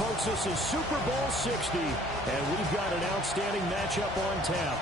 folks, this is Super Bowl 60, and we've got an outstanding matchup on tap.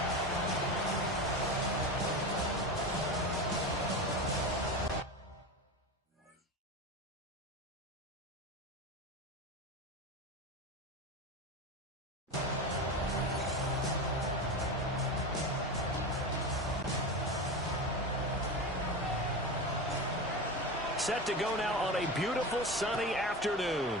Set to go now on a beautiful sunny afternoon.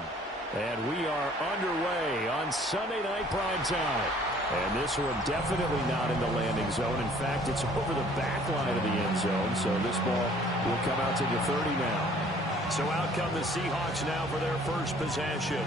And we are underway on Sunday night prime time. And this one definitely not in the landing zone. In fact, it's over the back line of the end zone. So this ball will come out to the 30 now. So out come the Seahawks now for their first possession.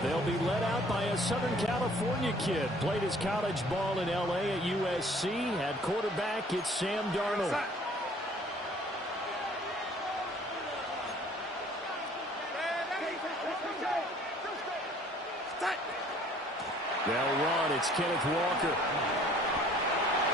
They'll be led out by a Southern California kid. Played his college ball in L.A. at USC. At quarterback, it's Sam Darnold. They'll run. It's Kenneth Walker.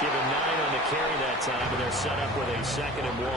Given 9 on the carry that time, and they're set up with a 2nd and 1.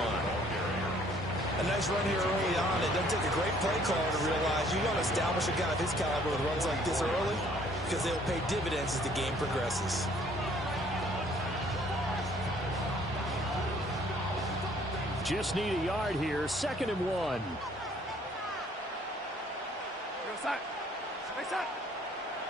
A nice run here early on. It doesn't take a great play caller to realize you want to establish a guy of his caliber with runs like this early because they'll pay dividends as the game progresses. Just need a yard here. 2nd and 1.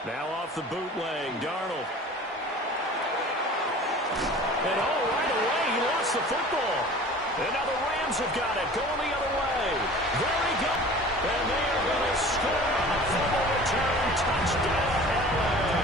Now off the bootleg, Darnold. And right away, he lost the football. And now the Rams have got it, going the other way. There he goes. And they are going to score on a fumble return. Touchdown, LA.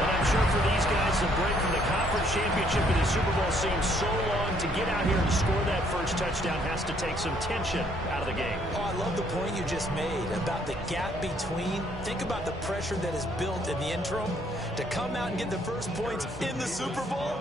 And I'm sure for these guys, the break from the conference championship and the Super Bowl seems so long. To get out here and score that first touchdown has to take some tension out of the game. Oh, I love the point you just made about the gap between. Think about the pressure that is built in the interim. To come out and get the first points in the Super Bowl,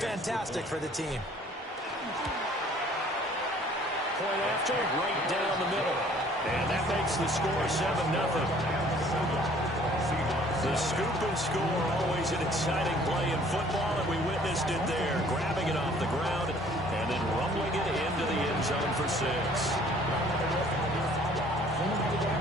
fantastic for the team. Point after, right down the middle. And that makes the score 7-0. The scoop and score, always an exciting play in football, and we witnessed it there. Grabbing it off the ground and then rumbling it into the end zone for 6.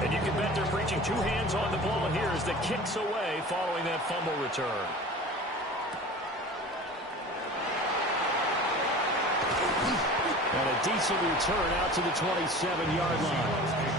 And you can bet they're preaching 2 hands on the ball here as the kick's away following that fumble return. And a decent return out to the 27-yard line.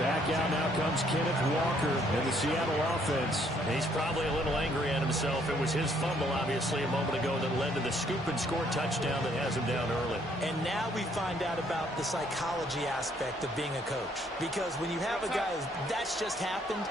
Back out now comes Kenneth Walker in the Seattle offense. He's probably a little angry at himself. It was his fumble, obviously, a moment ago that led to the scoop and score touchdown that has him down early. And now we find out about the psychology aspect of being a coach. Because when you have a guy that's just happened,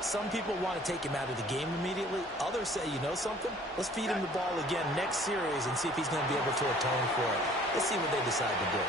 some people want to take him out of the game immediately. Others say, you know something? Let's feed him the ball again next series and see if he's going to be able to atone for it. Let's see what they decide to do.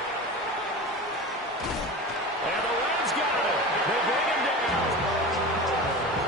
And the Rams got it. They bring him down.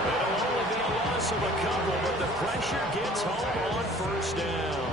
It'll only be a loss of a couple, but the pressure gets home on first down.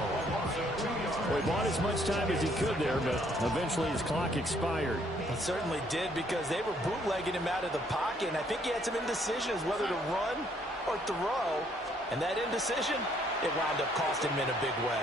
Well, he bought as much time as he could there, but eventually his clock expired. It certainly did because they were bootlegging him out of the pocket, and I think he had some indecisions whether to run or throw. And that indecision, it wound up costing him in a big way.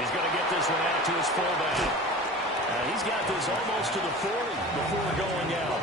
He's going to get this one out to his fullback. He's got this almost to the 40 before going out.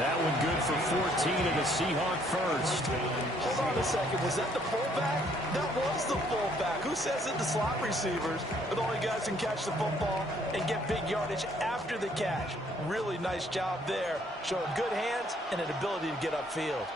That one good for 14 and a Seahawk first. Hold on a second. Was that the fullback? That was the fullback. Who says it? The slot receivers are the only guys who can catch the football and get big yardage after the catch. Really nice job there. Showing good hands and an ability to get upfield.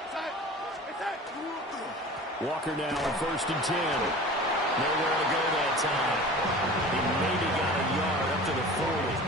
Walker now on 1st and 10. Nowhere to go that time. He maybe got a yard up to the 40.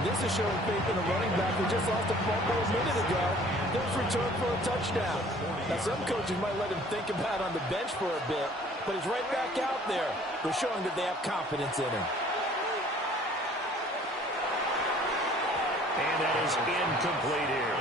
And this is showing faith in a running back who just lost a fumble a minute ago. There's return for a touchdown. Now, some coaches might let him think about on the bench for a bit, but he's right back out there. They're showing that they have confidence in him. And that is incomplete here.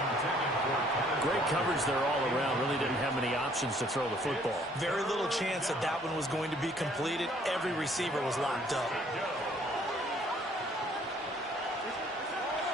Great coverage there all around. Really didn't have many options to throw the football. Very little chance that that one was going to be completed. Every receiver was locked up.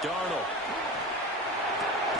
Darnold.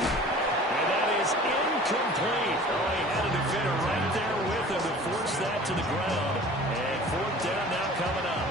And that is incomplete. Oh, he had a defender right there with him to force that to the ground. And 4th down now coming up.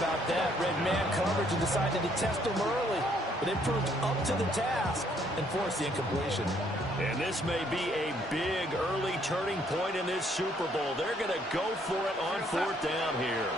about that. Red man coverage and decided to test them early. But they proved up to the task and forced the incompletion. And this may be a big early turning point in this Super Bowl. They're going to go for it on 4th down here.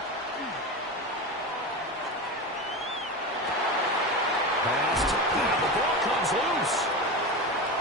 Passed. Now the ball comes loose.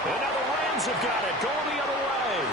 And now the Rams have got it. Going the other way.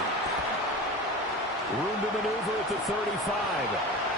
Room to maneuver at the 35.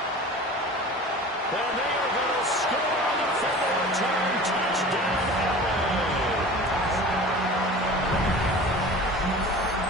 And they are going to score on the fumble return. Touchdown, LA.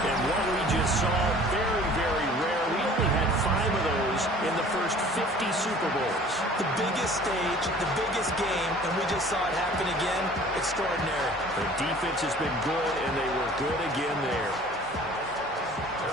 And what we just saw, very, very rare. We only had 5 of those in the first 50 Super Bowls. The biggest stage, the biggest game, and we just saw it happen again. Extraordinary. The defense has been good, and they were good again there.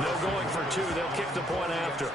No going for 2. They'll kick the point after.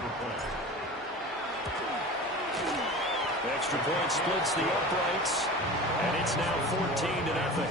Extra point splits the uprights, and it's now 14-0.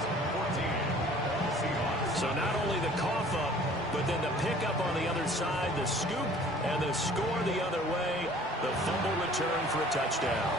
So not only the cough up, but then the pickup on the other side, the scoop, and the score the other way, the fumble return for a touchdown.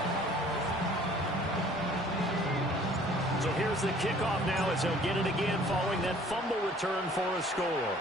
So here's the kickoff now as they'll get it again following that fumble return for a score.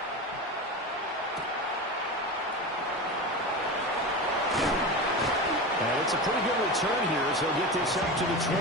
And it's a pretty good return here as they'll get this up to the 29.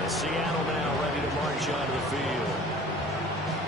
And Seattle now ready to march onto the field.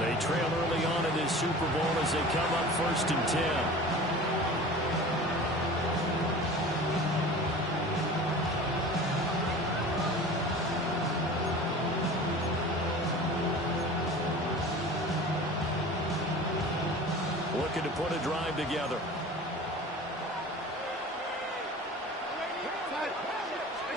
They trail early on in this Super Bowl as they come up 1st and 10. Looking to put a drive together.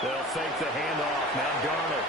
They'll fake the handoff. Now Darnold.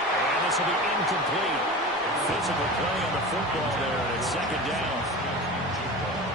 And this will be incomplete. Physical play on the football there, and it's 2nd down.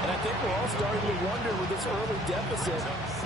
And I think we're all starting to wonder with this early deficit,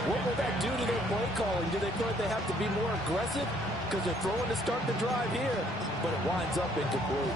what will that do to their play calling? Do they feel like they have to be more aggressive? Because they're throwing to start the drive here, but it winds up incomplete.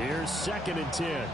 Here's 2nd and 10.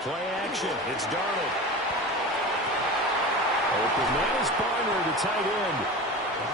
Play action. It's Darnold. Open man is Barner, the tight end.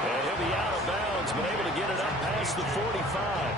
And he'll be out of bounds, but able to get it up past the 45.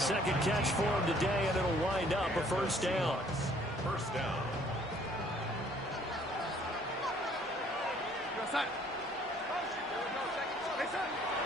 2nd catch for him today, and it'll wind up a 1st down. First down.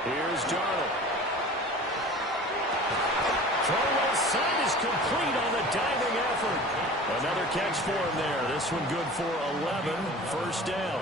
Here's Darnold. Throw side is complete on the diving effort. Another catch for him there. This one good for 11. 1st down.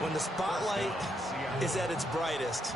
When the spotlight is at its brightest,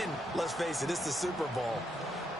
and let's face it, it's the Super Bowl,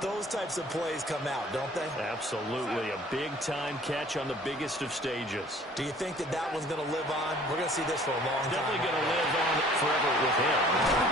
those types of plays come out, don't they? Absolutely. A big-time catch on the biggest of stages. Do you think that that one's going to live on? We're going to see this for a long time. Definitely going to live on forever with him.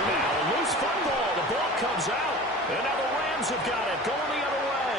Now a loose football. The ball comes out. And now the Rams have got it. Going the other way.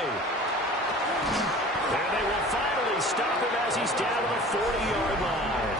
And they will finally stop him as he's down to the 40-yard line.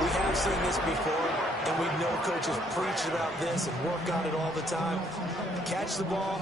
We have seen this before, and we know coaches preach about this and work on it all the time. Catch the ball.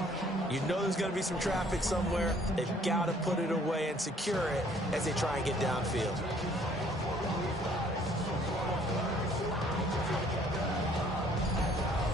You know there's going to be some traffic somewhere. They've got to put it away and secure it as they try and get downfield.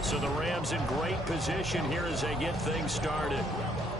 So the Rams in great position here as they get things started.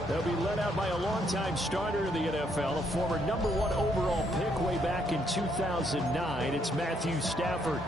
They'll be led out by a longtime starter in the NFL, a former #1 overall pick way back in 2009. It's Matthew Stafford.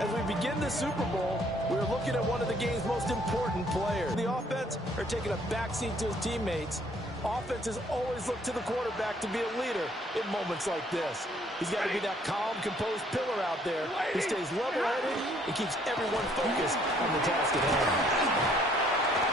As we begin the Super Bowl, we're looking at one of the game's most important players. The offense are taking a backseat to his teammates. Offenses always look to the quarterback to be a leader in moments like this. He's got to be that calm, composed pillar out there who stays level-headed and keeps everyone focused on the task at hand.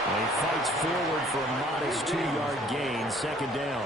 He fights forward for a modest 2-yard gain, 2nd down.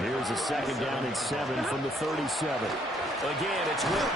Here's a 2nd down and 7 from the 37. Again, it's Will.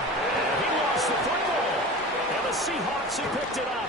He lost the football. And the Seahawks have picked it up.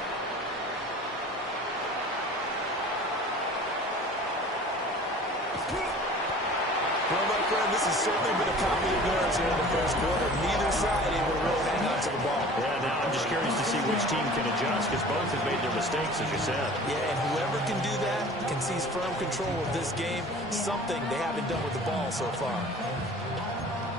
Well, my friend, this has certainly been a comedy of errors here in the first quarter. Neither side able to really hang on to the ball. Yeah, now I'm just curious to see which team can adjust, because both have made their mistakes, as you said. Yeah, and whoever can do that can seize firm control of this game, something they haven't done with the ball so far.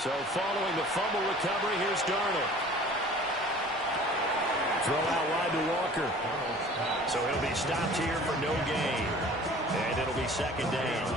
So following the fumble recovery, here's Darnold. Throw out wide to Walker. So he'll be stopped here for no gain. And it'll be second down.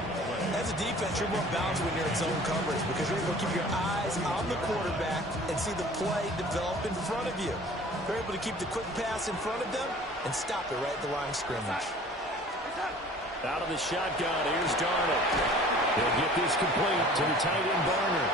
As a defense, you're more balanced when you're in zone coverage because you're able to keep your eyes on the quarterback and see the play develop in front of you. You're able to keep the quick pass in front of them and stop it right at the line of scrimmage. Out of the shotgun, here's Darnold. He'll get this complete to the tight end Barner.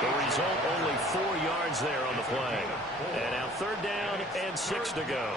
The result, only 4 yards there on the play. And now third down and 6 to go.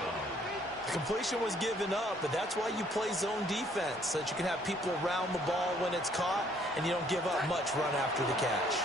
Completion was given up, but that's why you play zone defense, so that you can have people around the ball when it's caught, and you don't give up much run after the catch.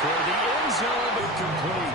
Toward the end zone, but complete.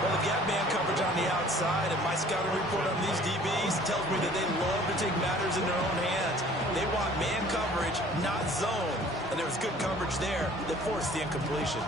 Well, they've got man coverage on the outside, and my scouting report on these DBs tells me that they love to take matters in their own hands. They want man coverage, not zone. And there was good coverage there that forced the incompletion.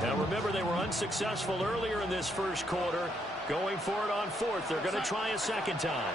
Now remember, they were unsuccessful earlier in this first quarter. Going for it on fourth. They're going to try a second time.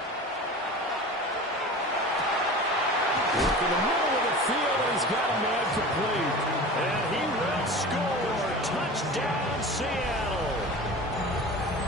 Work in the middle of the field, and he's got a man complete. And he will score. Touchdown, Seattle.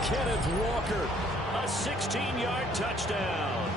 Kenneth Walker. A 16-yard touchdown.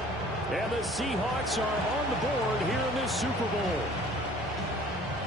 And the Seahawks are on the board here in this Super Bowl.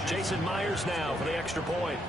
Jason Myers now for the extra point.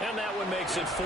And that one makes it 14-7.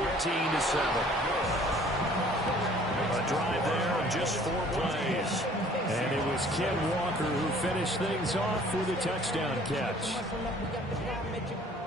A drive there of just 4 plays. And it was Ken Walker who finished things off with a touchdown catch.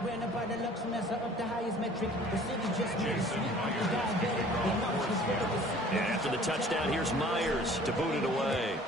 And after the touchdown, here's Myers to boot it away.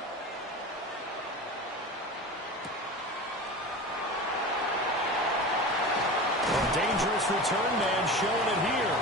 A dangerous return man showing it here.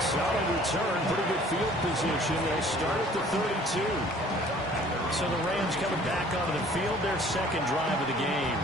Solid return, pretty good field position. They'll start at the 32. So the Rams coming back onto the field, their second drive of the game.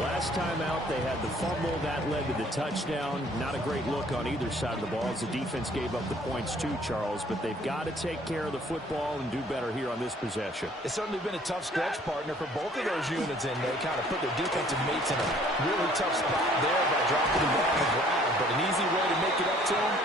Last time out, they had the fumble. That led to the touchdown. Not a great look on either side of the ball as the defense gave up the points too, Charles. But they've got to take care of the football and do better here on this possession. It's certainly been a tough stretch, partner, for both of those units, and they kind of put their defensive mates in a really tough spot there by dropping the ball on the ground. But an easy way to make it up to them,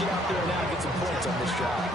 get out there now and get some points on this drive.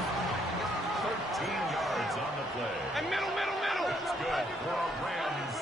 13 yards on the play. And middle. That's good for a Rams.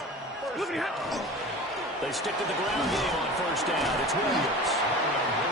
They stick to the ground game on first down. It's Williams.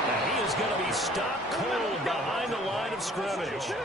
And he is going to be stopped cold behind the line of scrimmage.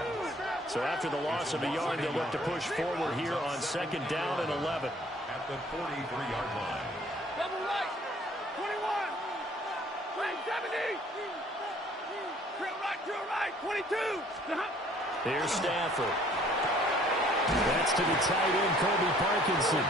So after the loss of a yard, they'll look to push forward here on second down and 11. At the 43-yard line. Double right. 21. Right, 70. Drill right. 22. Here's Stafford. That's to the tight end, Colby Parkinson.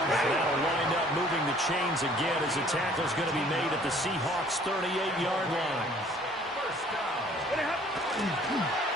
And that'll wind up moving the chains again as the tackle's going to be made at the Seahawks' 38-yard line.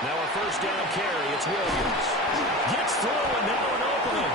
Now a first down carry. It's Williams. Gets through, and now an opening.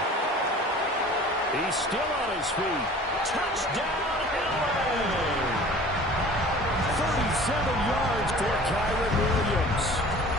He's still on his feet. Touchdown, LA! 37 yards for Kyron Williams.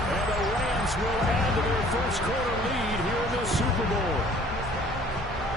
And the Rams will add to their first quarter lead here in this Super Bowl.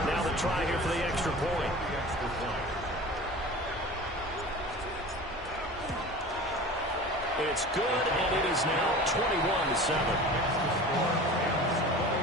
Now the try here for the extra point. It's good, and it is now 21-7.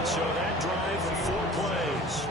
So that drive, 4 plays.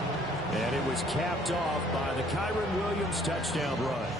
And it was capped off by the Kyron Williams touchdown run.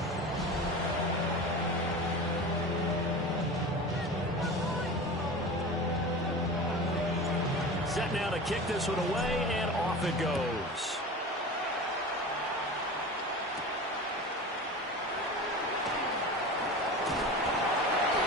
Set now to kick this one away, and off it goes.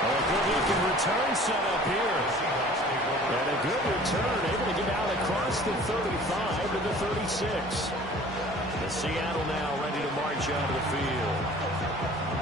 A good-looking return set up here. And a good return, able to get out across the 35 to the 36. The Seattle now ready to march out of the field.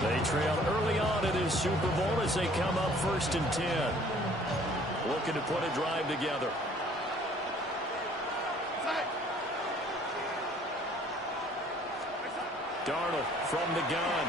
They trailed early on in his Super Bowl as they come up 1st and 10. Looking to put a drive together. Darnold from the gun.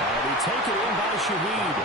And he taken in by Shaheed.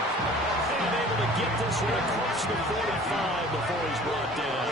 And able to get this one across the 45 before he's brought down.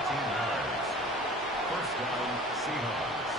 14 yards. First down, Seahawks.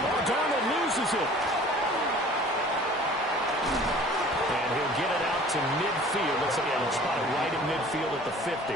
Oh, Darnold loses it. And he'll get it out to midfield. Looks like he'll spot it right at midfield at the 50.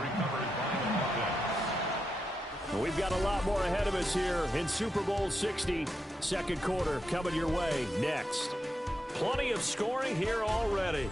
Recovered by the offense. We've got a lot more ahead of us here in Super Bowl 60. Second quarter coming your way next. Plenty of scoring here already.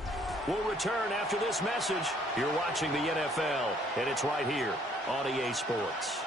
We'll return after this message. You're watching the NFL, and it's right here on EA Sports.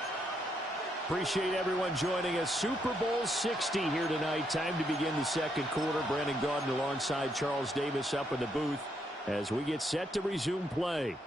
Appreciate everyone joining us. Super Bowl 60 here tonight. Time to begin the second quarter. Brandon Gaudin alongside Charles Davis up in the booth as we get set to resume play.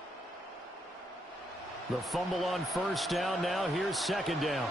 The fumble on first down. Now here's second down.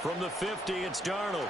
From the 50, it's Darnold.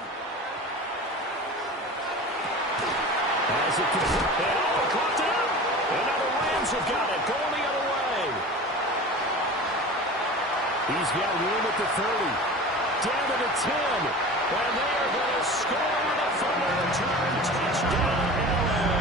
As it Caught it up. And now the Rams have got it. Going the other way. He's got room at the 30. Down to the 10. And they are going to score on a fumble return. Touchdown, LA.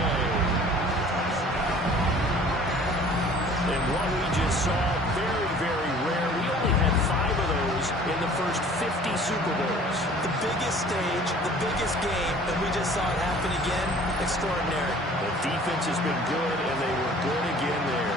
And what we just saw, very, very rare. We only had 5 of those in the first 50 Super Bowls. The biggest stage, the biggest game, and we just saw it happen again. Extraordinary. The defense has been good, and they were good again there.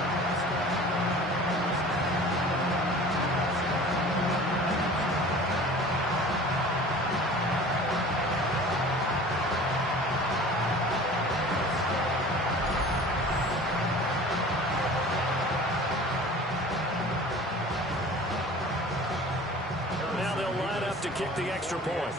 Now they'll line up to kick the extra point.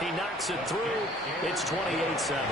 He knocks it through. It's 28-7.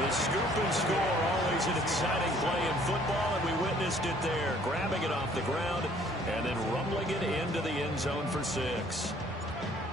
The scoop and score, always an exciting play in football, and we witnessed it there. Grabbing it off the ground and then rumbling it into the end zone for 6.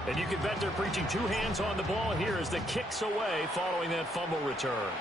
And you can bet they're preaching 2 hands on the ball here as the kick's away following that fumble return.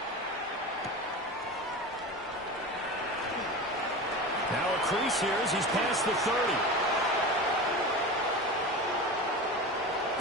Now a crease here as he's past the 30.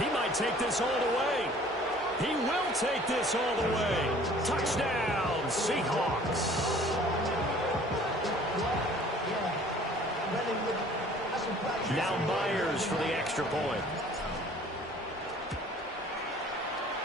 He might take this all the way. He will take this all the way. Touchdown, Seahawks. Now Myers for the extra point.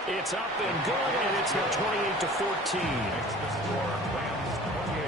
It's up and good, and it's now 28-14.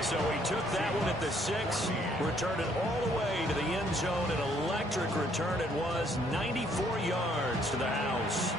So he took that one at the 6, returned it all the way to the end zone. An electric return it was, 94 yards to the house.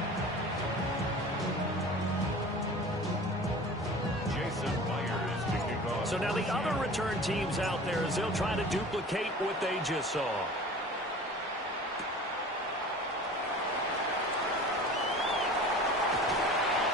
So now the other return teams out there as they'll try to duplicate what they just saw.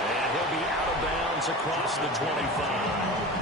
And he'll be out of bounds across the 25.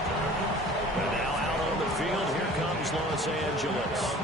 And now out on the field, here comes Los Angeles.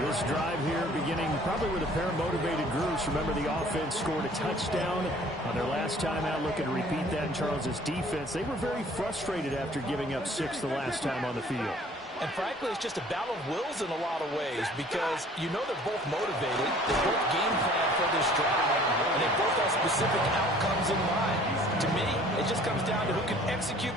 This drive here beginning probably with a pair of motivated groups. Remember, the offense scored a touchdown on their last time out, looking to repeat that in Charles's defense. They were very frustrated after giving up 6 the last time on the field. And frankly, it's just a battle of wills in a lot of ways because you know they're both motivated. They both game plan for this drive, and they both have specific outcomes in mind. To me, it just comes down to who can execute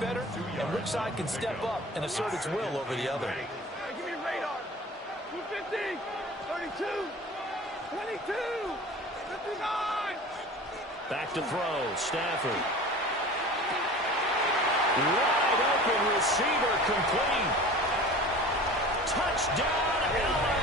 better and which side can step up and assert its will over the other. Give me radar. 250, 32, 22, 59. Back to throw, Stafford. Wide open receiver complete. Touchdown, LA!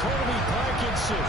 Colby Parkinson,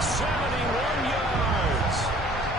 71 yards.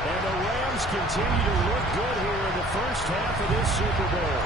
and the Rams continue to look good here in the first half of this Super Bowl.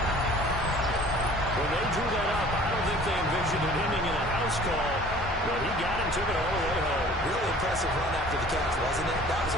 When they drew that close call, but he got him, took it all the way home. Really impressive run after the catch, wasn't it? That was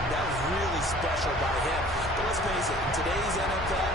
really special by him. But let's face it, in today's NFL,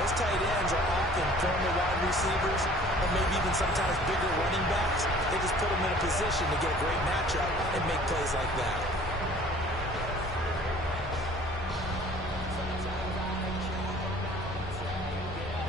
those tight ends are often former wide receivers or maybe even sometimes bigger running backs. They just put them in a position to get a great matchup and make plays like that.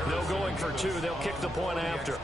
No going for two. They'll kick the point after.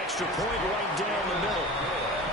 Extra point right down the middle.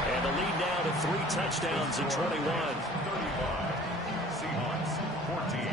And the lead now to 3 touchdowns in 21. 35. Seahawks 14.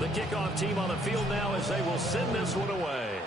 The kickoff team on the field now as they will send this one away.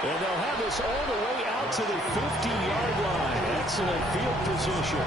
And they'll have this all the way out to the 50-yard line. Excellent field position.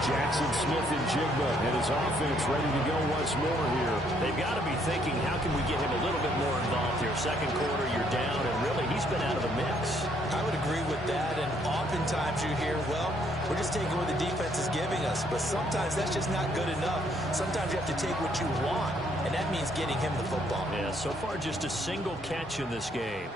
Jackson Smith and Jigba and his offense ready to go once more here. They've got to be thinking, how can we get him a little bit more involved here? Second quarter, you're down, and really, he's been out of the mix. I would agree with that, and oftentimes you hear, well, we're just taking what the defense is giving us, but sometimes that's just not good enough. Sometimes you have to take what you want, and that means getting him the football. Yeah, so far just a single catch in this game.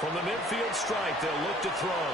From the midfield stripe, they'll look to throw.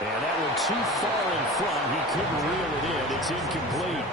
And that one too far in front. He couldn't reel it in. It's incomplete.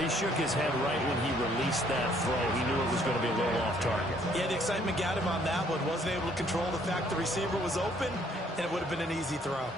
He shook his head right when he released that throw. He knew it was going to be a little off target. Yeah, the excitement got him on that one. Wasn't able to control the fact the receiver was open, and it would have been an easy throw.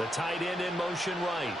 The tight end in motion right.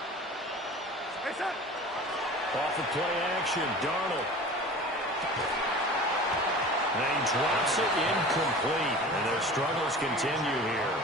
Off of play action, Darnold. And he drops it incomplete. And their struggles continue here.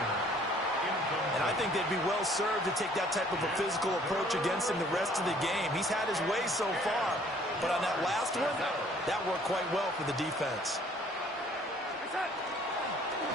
And I think they'd be well served to take that type of a physical approach against him the rest of the game. He's had his way so far. But on that last one, that worked quite well for the defense.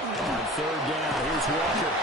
On third down, here's Walker.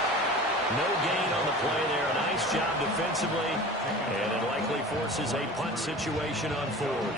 No gain on the play there. A nice job defensively. And it likely forces a punt situation on fourth.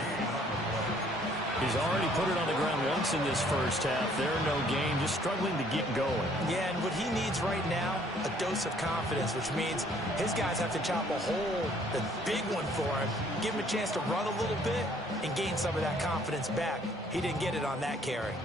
He's already put it on the ground once in this first half. There, no gain, just struggling to get going. Yeah, and what he needs right now, a dose of confidence, which means his guys have to chop a hole, the big one for him, give him a chance to run a little bit and gain some of that confidence back. He didn't get it on that carry.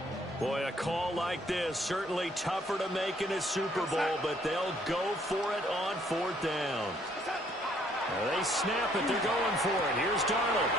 Boy, a call like this, certainly tougher to make in a Super Bowl, but they'll go for it on fourth down. Now they snap it, they're going for it. Here's Darnold.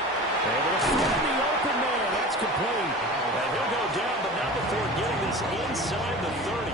Able to find the open man, that's complete. And he'll go down, but not before getting this inside the 30.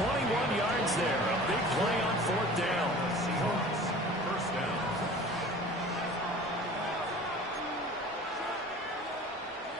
21 yards there, a big play on fourth down. Seahawks first down.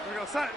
Here we go, set.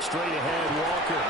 Straight ahead, Walker.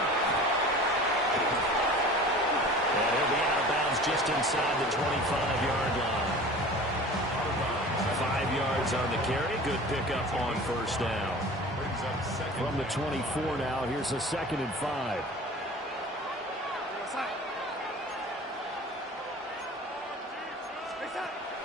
And he'll be out of bounds just inside the 25-yard line. 5 yards on the carry. Good pickup on first down. From the 24 now, here's a 2nd and 5.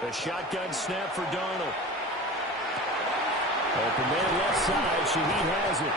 A shotgun snap for Darnold. Open man left side, Shaheed has it.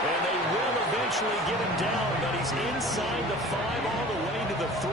And they will eventually get him down, but he's inside the 5 all the way to the 3.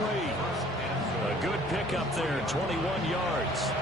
A good pickup there, 21 yards.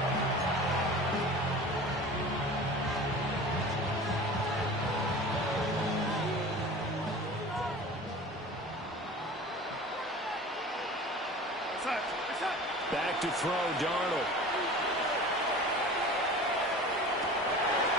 Back to throw, Darnold.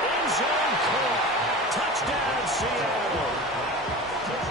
End zone caught. Touchdown, Seattle.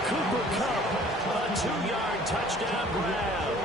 Cooper Kupp. A 2-yard touchdown grab.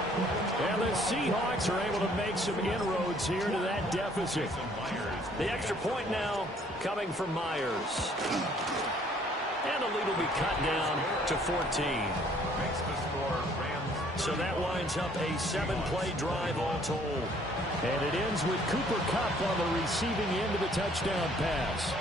And the Seahawks are able to make some inroads here to that deficit. The extra point now coming from Myers. And the lead will be cut down to 14. Makes the score Rams. So that winds up a 7-play drive all told. And it ends with Cooper Kupp on the receiving end of the touchdown pass.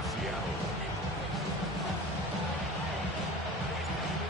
for Seattle.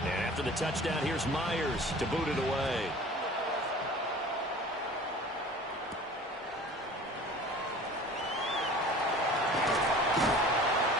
And after the touchdown, here's Myers to boot it away.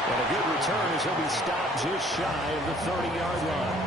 And a good return as he'll be stopped just shy of the 30-yard line.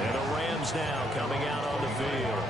And the Rams now coming out on the field.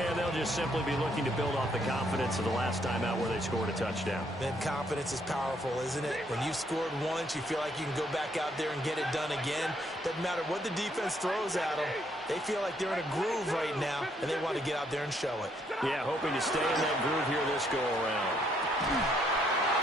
And they'll just simply be looking to build off the confidence of the last time out where they scored a touchdown. Then confidence is powerful, isn't it? When you've scored once, you feel like you can go back out there and get it done again. Doesn't matter what the defense throws at them. They feel like they're in a groove right now, and they want to get out there and show it. Yeah, hoping to stay in that groove here this go-around.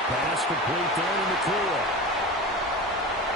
Pass complete there to McCool.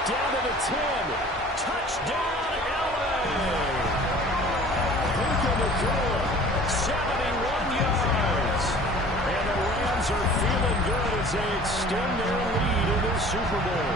Down to the 10. Touchdown, L.A. McCool. 71 yards. And the Rams are feeling good as they extend their lead in this Super Bowl.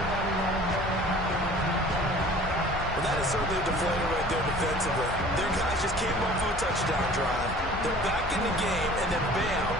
Well, that is certainly a deflator right there defensively. Their guys just came off of a touchdown drive. They're back in the game, and then bam,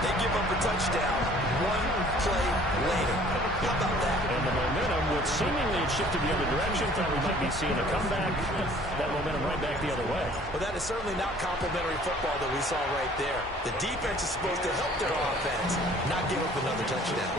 they give up a touchdown one play later. How about that? And the momentum would seemingly have shifted the other direction. Thought we might be seeing a comeback. That momentum right back the other way. Well, that is certainly not complimentary football that we saw right there. The defense is supposed to help their offense, not give up another touchdown.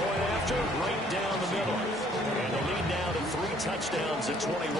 Point after, right down the middle. And the lead now to 3 touchdowns at 21.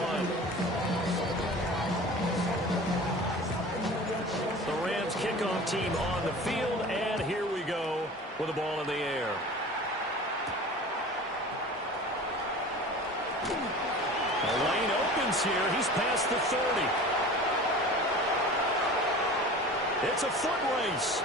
The Rams kickoff team on the field, and here we go with the ball in the air. The lane opens here. He's past the 30. It's a foot race.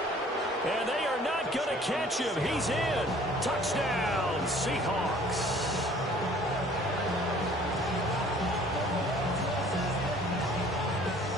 And they are not going to catch him. He's in. Touchdown, Seahawks.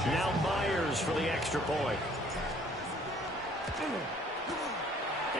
Now Myers for the extra point.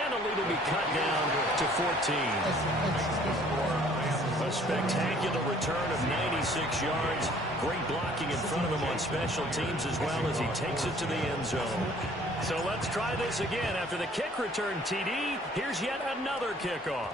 And the lead will be cut down to 14. A spectacular return of 96 yards. Great blocking in front of him on special teams as well as he takes it to the end zone. So let's try this again. After the kick return, TD, here's yet another kickoff.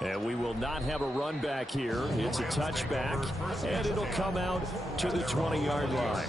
And we will not have a run back here. It's a touchback, and it'll come out to the 20-yard line.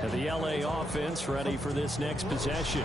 And the L.A. offense ready for this next possession.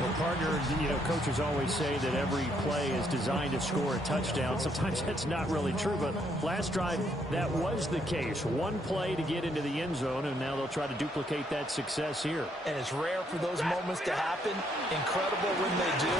Well, partner, you know, coaches always say that every play is designed to score a touchdown. Sometimes that's not really true, but last drive, that was the case. One play to get into the end zone, and now they'll try to duplicate that success here. And it's rare for those moments to happen. Incredible when they do.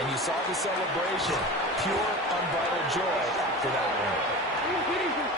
And you saw the celebration. Pure, unbridled joy after that one.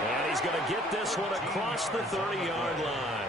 And he's going to get this one across the 30-yard line.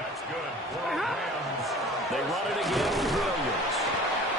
That's good. Rams. They run it again with Williams.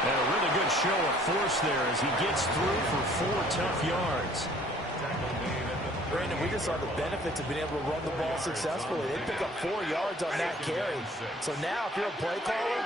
And a really good show of force there as he gets through for 4 tough yards. Brandon, we just saw the benefits of being able to run the ball successfully. They pick up 4 yards on that carry. So now if you're a play caller,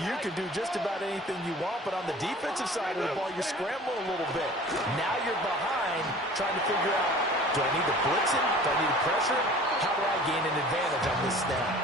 you can do just about anything you want. But on the defensive side of the ball, you're scrambling a little bit. Now you're behind trying to figure out, do I need to blitz him? Do I need to pressure him? How do I gain an advantage on this snap?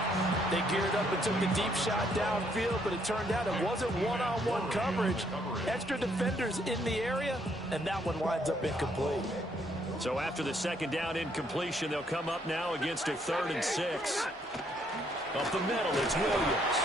They geared up and took a deep shot downfield, but it turned out it wasn't one-on-one coverage. Extra defenders in the area, and that one winds up incomplete. So after the second down incompletion, they'll come up now against a 3rd and 6. Up the middle, it's Williams.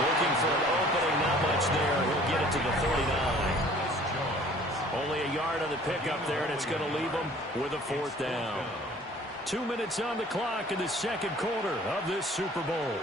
Looking for an opening, not much there. He'll get it to the 49. Only a yard on the pickup there, and it's going to leave them with a 4th down. 2 minutes on the clock in the second quarter of this Super Bowl.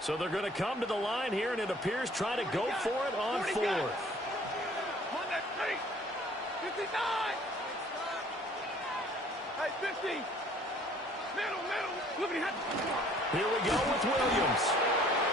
So they're going to come to the line here, and it appears try to go for it on 4th. On that street. 59. Hey, 50. Middle. Here we go with Williams.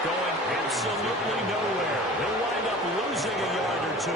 Going absolutely nowhere. He'll wind up losing a yard or 2.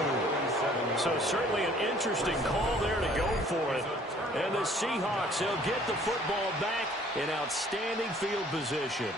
So certainly an interesting call there to go for it. And the Seahawks, they'll get the football back in outstanding field position.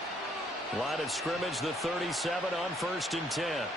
Line of scrimmage, the 37 on 1st and 10.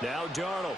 Now Darnold.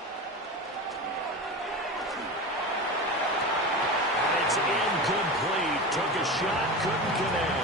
And it's incomplete. Took a shot, couldn't connect.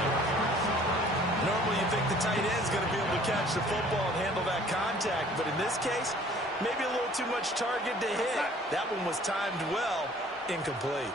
Normally you think the tight end's going to be able to catch the football and handle that contact, but in this case, maybe a little too much target to hit. That one was timed well, incomplete.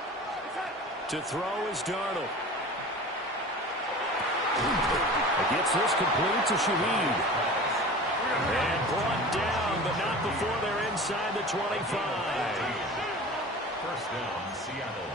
To throw is Darnold. Gets this complete to Shaheed. And brought down, but not before they're inside the 25. First down, Seattle.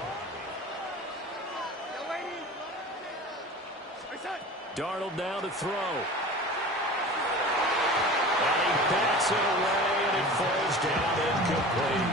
Darnold now to throw. And he backs it away, and it falls down incomplete.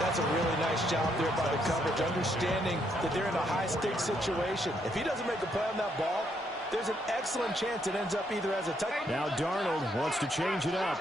That's a really nice job there by the coverage, understanding that they're in a high-stakes situation. If he doesn't make a play on that ball, there's an excellent chance it ends up either as a touchdown. Now Darnold wants to change it up.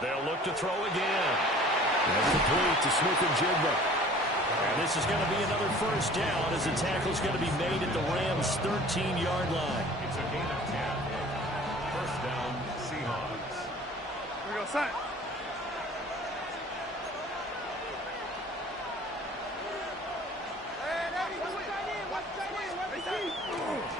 They'll look to throw again. And complete to Smith-Njigba. And this is going to be another first down as the tackle's going to be made at the Rams' 13-yard line. It's a gain of 10. First down, Seahawks. Here we go, son.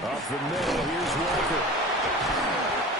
Off the middle, here's Walker.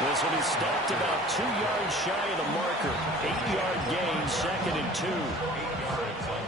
This will be stopped about 2 yards shy of the marker. 8-yard gain, 2nd and 2.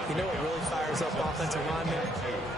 You know what really fires up offensive linemen?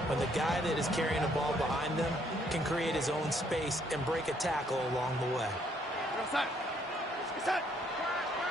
When the guy that is carrying the ball behind them can create his own space and break a tackle along the way.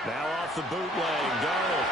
Now off the bootleg, Darnold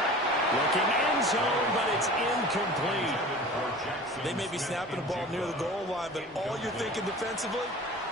looking end zone, but it's incomplete. They may be snapping the ball near the goal line, but all you're thinking defensively,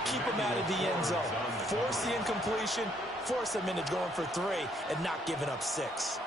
keep them out of the end zone. Force the incompletion, force them into going for 3, and not giving up 6.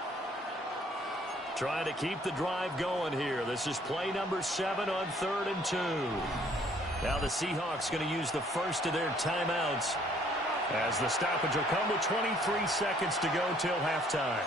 Trying to keep the drive going here. This is play number 7 on 3rd and 2. Now the Seahawks going to use the first of their timeouts as the stoppage will come with 23 seconds to go till halftime.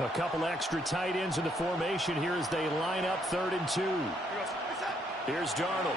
A couple extra tight ends in the formation here as they line up 3rd and 2. Here's Darnold.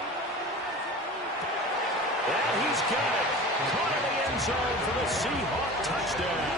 And he's got it. Caught in the end zone for the Seahawk touchdown.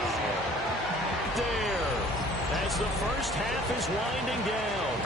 There. As the first half is winding down.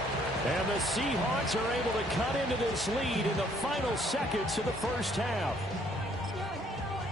And the Seahawks are able to cut into this lead in the final seconds of the first half.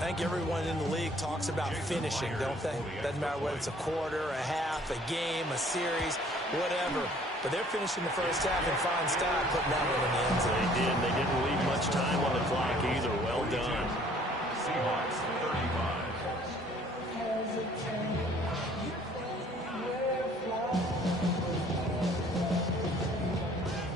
I think everyone in the league talks about finishing, don't they? Doesn't matter whether it's a quarter, a half, a game, a series, whatever. But they're finishing the first half in fine style, putting that one in the end zone. They did. They didn't leave much time on the clock either. Well done. Seahawks 35.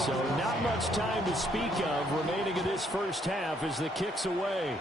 So not much time to speak of remaining in this first half as the kick's away.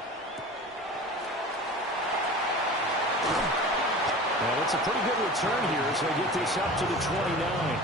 Well, it's a pretty good return here as they get this up to the 29.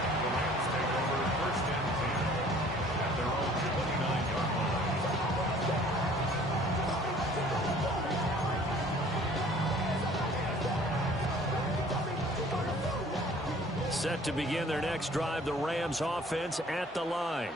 Set to begin their next drive, the Rams offense at the line.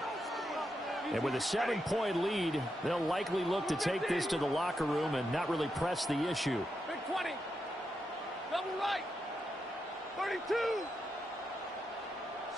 And with a 7-point lead, they'll likely look to take this to the locker room and not really press the issue. Big 20. Double right. 32.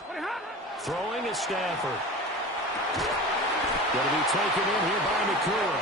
20 high. Throwing is Stafford. Going to be taken in here by Nakura.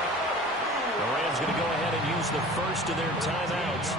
The Rams going to go ahead and use the first of their timeouts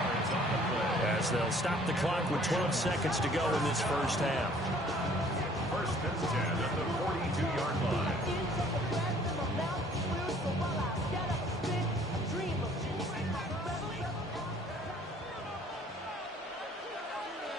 as they'll stop the clock with 12 seconds to go in this first half. First and 10 at the 42-yard line.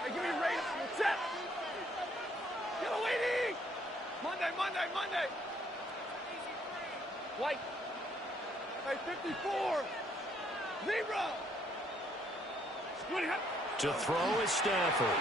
Hey, give me a raise. Set. Get a lady. Monday. White. Hey, 54. 0. To throw is Stafford.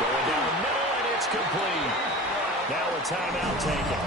Going down the middle, and it's complete. Now a timeout taken.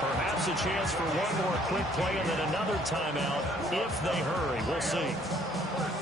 Perhaps perhaps a chance for one more quick play and then another timeout if they hurry. We'll see.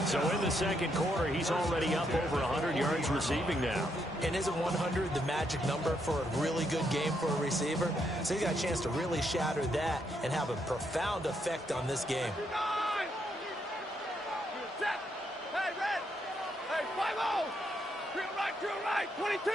So in the second quarter, he's already up over 100 yards receiving now. And isn't 100 the magic number for a really good game for a receiver? So he's got a chance to really shatter that and have a profound effect on this game. Set. Hey, red. Hey, 5-0. Drill right, 22.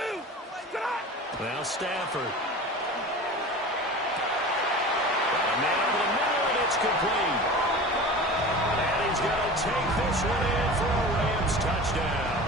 Now Stafford. And now to the middle, and it's complete. And he's going to take this one in for a Rams touchdown.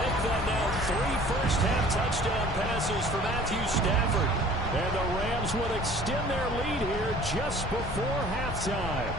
Make that now 3 first-half touchdown passes for Matthew Stafford. And the Rams would extend their lead here just before halftime.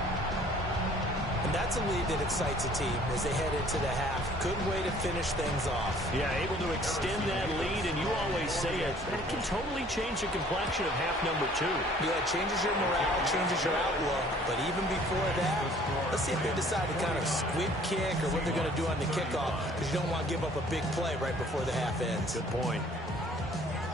And that's a lead that excites a team as they head into the half. Good way to finish things off. Yeah, able to extend that lead, and you always say it, that it can totally change the complexion of half number 2. Yeah, it changes your morale, changes your outlook. But even before that, let's see if they decide to kind of squib kick or what they're going to do on the kickoff, because you don't want to give up a big play right before the half ends. Good point.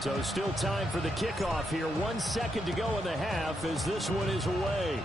So still time for the kickoff here. 1 second to go in the half as this one is away.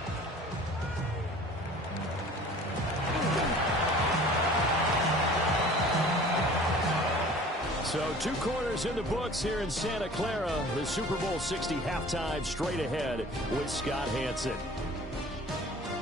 So 2 quarters in the books here in Santa Clara. The Super Bowl 60 halftime straight ahead with Scott Hanson.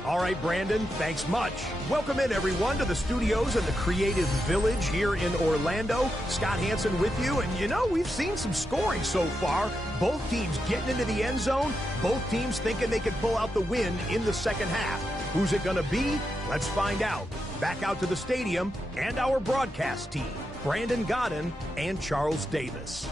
All right, Brandon, thanks much. Welcome in, everyone, to the studios in the Creative Village here in Orlando. Scott Hanson with you. And, you know, we've seen some scoring so far. Both teams getting into the end zone. Both teams thinking they could pull out the win in the second half. Who's it going to be? Let's find out. Back out to the stadium and our broadcast team, Brandon Godden and Charles Davis.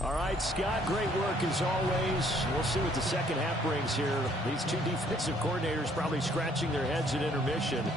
All right, Scott, great work as always. We'll see what the second half brings here. These 2 defensive coordinators probably scratching their heads at intermission.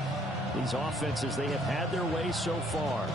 These offenses, they have had their way so far.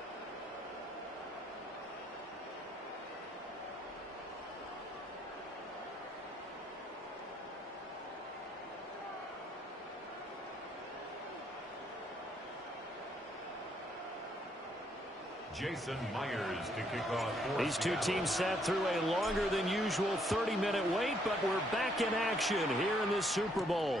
Jason Myers to kick off. These two teams sat through a longer than usual 30-minute wait, but we're back in action here in this Super Bowl.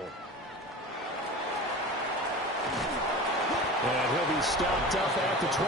And he'll be stopped up at the 25.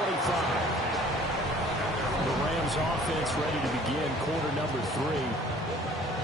The Rams offense ready to begin quarter number 3.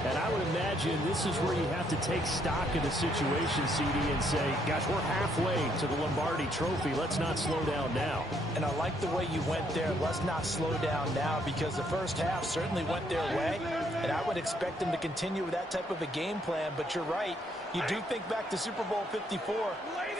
And I would imagine this is where you have to take stock of the situation, CD, and say, gosh, we're halfway to the Lombardi Trophy. Let's not slow down now. And I like the way you went there. Let's not slow down now, because the first half certainly went their way. And I would expect them to continue with that type of a game plan. But you're right. You do think back to Super Bowl 54.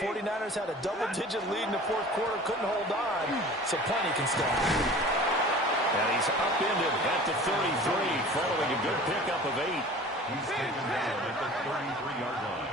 49ers had a double-digit lead in the fourth quarter, couldn't hold on. So plenty can stop. And he's upended at the 33, following a good pickup of 8. He's taken down at the 33-yard line.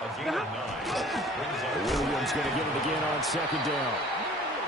A gain of 9. Williams going to get it again on second down.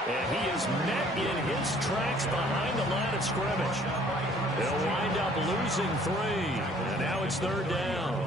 And he is met in his tracks behind the line of scrimmage. They'll wind up losing 3. And now it's third down.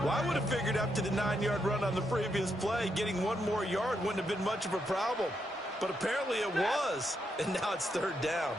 Well, I would have figured after the 9-yard run on the previous play, getting one more yard wouldn't have been much of a problem. But apparently it was, and now it's third down.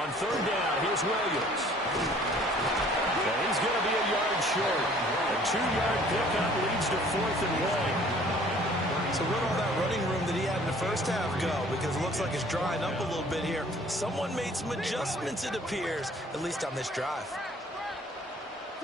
On third down, here's Williams. And he's going to be a yard short. A 2-yard pickup leads to 4th and 1. So where'd all that running room that he had in the first half go? Because it looks like it's drying up a little bit here. Someone made some adjustments, it appears, at least on this drive.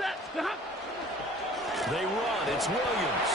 They run. It's Williams.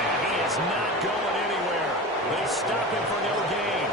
And he is not going anywhere. They stop him for no gain.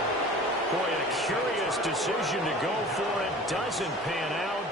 Boy, a curious decision to go for it. Doesn't pan out.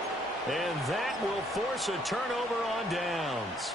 And that will force a turnover on downs.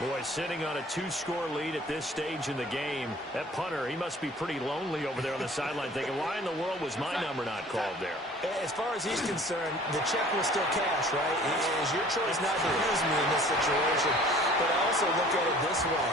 Boy, sitting on a 2-score lead at this stage in the game. That punter, he must be pretty lonely over there on the sideline thinking, why in the world was my number not called there? As far as he's concerned, the check was still cash, right? It is your choice not to use me in this situation. But I also look at it this way.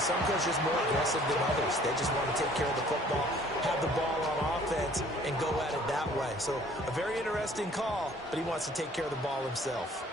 Some coaches are more aggressive than others. They just want to take care of the football, have the ball on offense, and go at it that way. So a very interesting call, but he wants to take care of the ball himself.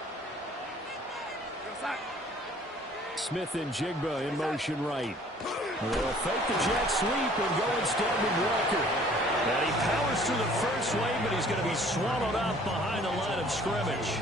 Smith and Jigba in motion right. They'll fake the jet sweep and go instead with Walker. And he powers through the first wave, but he's going to be swallowed up behind the line of scrimmage.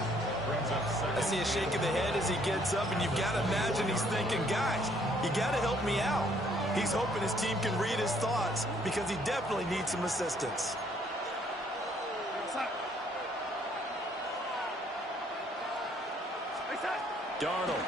I see a shake of the head as he gets up, and you've got to imagine he's thinking, guys, you got to help me out. He's hoping his team can read his thoughts because he definitely needs some assistance. Darnold.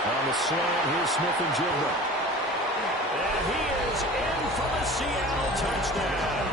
On the slant, here's Smith and Jigba. And he is in for a Seattle touchdown.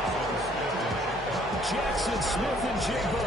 Jackson, Smith, and Jigba,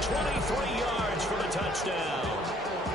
23 yards for the touchdown.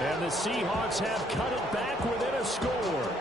And the Seahawks have cut it back within a score.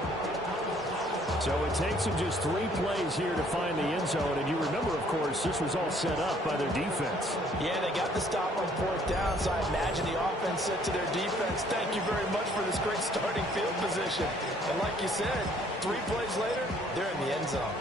So it takes them just 3 plays here to find the end zone. And you remember, of course, this was all set up by their defense. Yeah, they got the stop on 4th down, so I imagine the offense said to their defense, thank you very much for this great starting field position. And like you said, 3 plays later, they're in the end zone.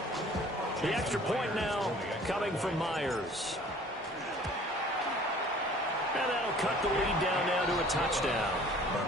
The extra point now coming from Myers. And that'll cut the lead down now to a touchdown.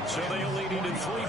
So they're leading in 3